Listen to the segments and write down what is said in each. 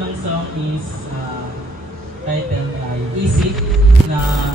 unang song is title ay Isip, na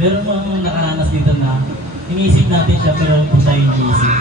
meron mo akong nakaranas dito na iniisip natin siya pero kung tayo yung isip.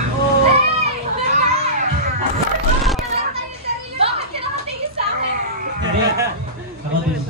Bakit ka nakatingin sa akin? Hindi, ako din.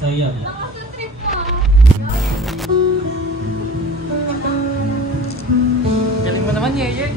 So yun. Nakasatrip ka. Galing mo naman, Yeye.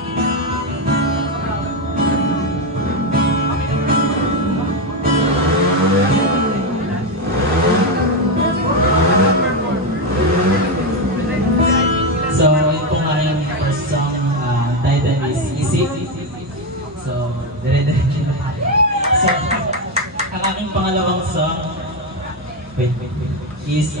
Is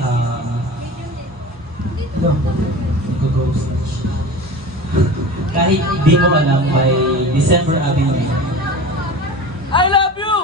kahit di mo alam by December Avenue. I love you!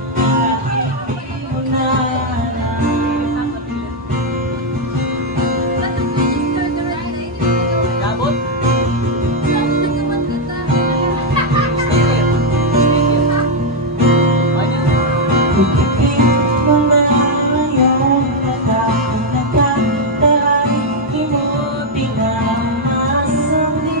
Ipipit mo na ngayon nakataray di mo tinamasang di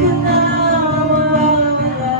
ka na mawala.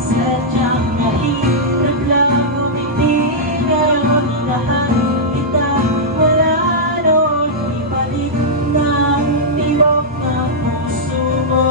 Sadyang mahirap lang umitin ngayon lahat kita wala nun ibalik na tibok ng puso mo.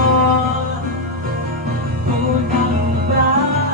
Unang ba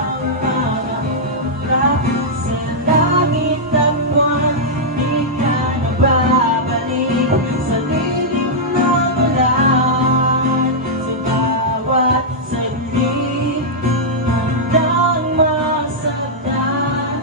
ang mga oras sa langit at buwan, di ka na babalik sa lilim ng ulan. Sa bawat saglit handang masagdan,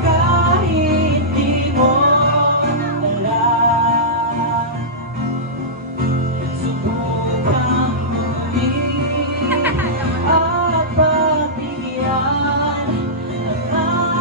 kahit di mo alam. Subukang muli at pagbigyan ang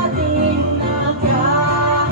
ating nakaraan.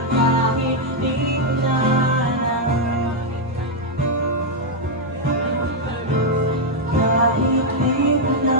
Kahit di na kahit di na kahit di na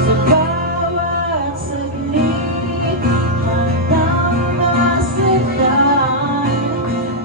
sa bawat saglit handang masagdan,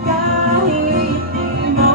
kahit di mo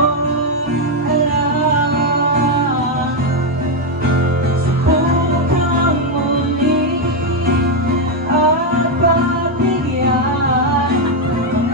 alam. Subukang muli at pagbigyan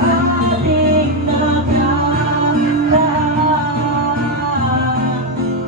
ang ating nakaraan.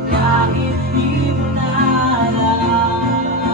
Kahit di mo na alam,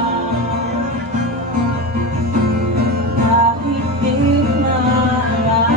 kahit di mo na alam,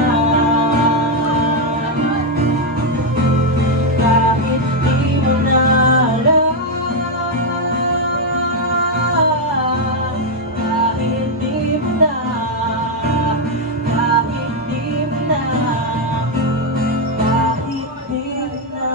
kahit di mo na alam, kahit di mo na, kahit di mo na, kahit di mo na.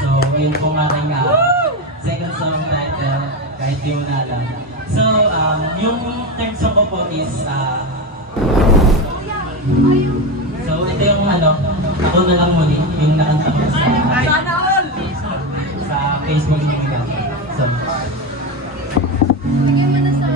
So, yun po nga aking second song title, kahit di mo na alam. So, yung third song ko po is, so ito yung ako na lang muli, yung nakanta ko Sana all! sa Facebook nyo. So, Lagyan mo na sa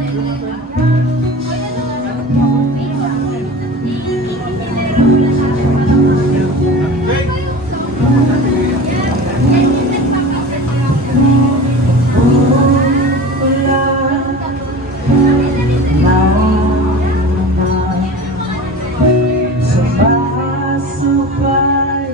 sumasupay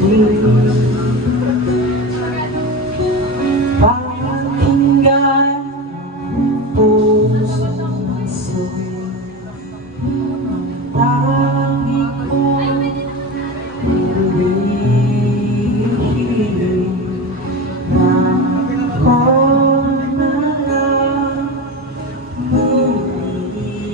Thank you.